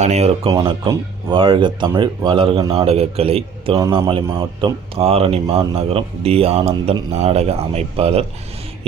அனைவருக்கும் வணக்கம். வாழ்க தமிழ், வளர்க நாடகக்கலை. திருவண்ணாமலை மாவட்டம் ஆரணி மாநகரம் டி. ஆனந்தன் நாடக அமைப்பாளர்.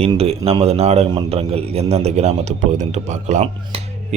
இன்று நமது நாடக மன்றங்கள் எந்தெந்த கிராமத்துக்கு போகுது என்று பார்க்கலாம்.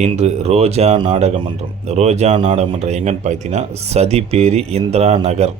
இன்று ரோஜா நாடக மன்றம். ரோஜா நாடக மன்றம் எங்கன்னு பார்த்தீங்கன்னா சதிப்பேரி இந்திரா நகர்.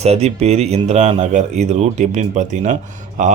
சதிப்பேரி இந்திரா நகர் இது ரூட் எப்படின்னு பார்த்தீங்கன்னா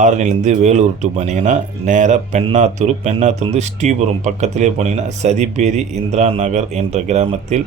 ஆரணிலேருந்து வேலூர் டு போனீங்கன்னா நேராக பெண்ணாத்தூர் ஸ்ரீபுரம் பக்கத்திலே போனீங்கன்னா சதிப்பேரி இந்திரா நகர் என்ற கிராமத்தில்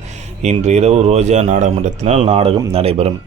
இன்று இரவு ரோஜா நாடக மன்றத்தினால் நாடகம் நடைபெறும்.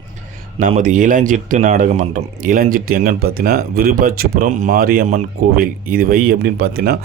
நமது இளஞ்சிட்டு நாடக மன்றம். இளஞ்சிட்டு எங்கன்னு பார்த்தீங்கன்னா விருப்பாச்சிபுரம் மாரியம்மன் கோவில். இது எப்படின்னு பார்த்தீங்கன்னா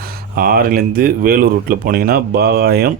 ஆறிலேருந்து வேலூர் ரூட்டில் போனீங்கன்னா பாகாயம்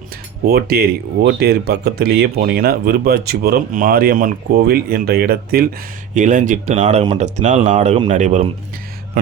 ஓட்டேரி பக்கத்திலேயே போனீங்கன்னா விருப்பாச்சிபுரம் மாரியம்மன் கோவில் என்ற இடத்தில் இளஞ்சிட்டு நாடக மன்றத்தினால் நாடகம் நடைபெறும்.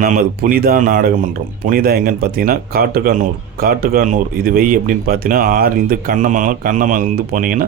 நமது புனிதா நாடக மன்றம். புனிதா எங்கன்னு பார்த்தீங்கன்னா காட்டுக்கானூர் இது எப்படின்னு பார்த்தீங்கன்னா ஆறிலிருந்து கண்ணமங்கலம் போனீங்கன்னா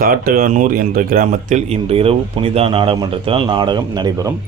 காட்டுக்கானூர் என்ற கிராமத்தில் இன்று இரவு புனிதா நாடக மன்றத்தினால் நாடகம் நடைபெறும்.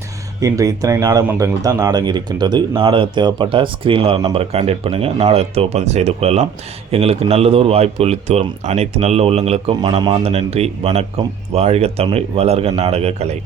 இன்று இத்தனை நாடக மன்றங்கள் தான் நாடகம் இருக்கின்றது. நாடகம் தேவைப்பட்ட ஸ்க்ரீனில் வர நம்பரை கான்டாக்ட் பண்ணுங்கள். நாடகத்தை ஒப்பந்தம் செய்து கொள்ளலாம். எங்களுக்கு நல்லதோர் வாய்ப்பு அளித்து வரும் அனைத்து நல்ல உள்ளங்களுக்கும் மனமார்ந்த நன்றி. வணக்கம். வாழ்க தமிழ், வளர்க நாடக கலை.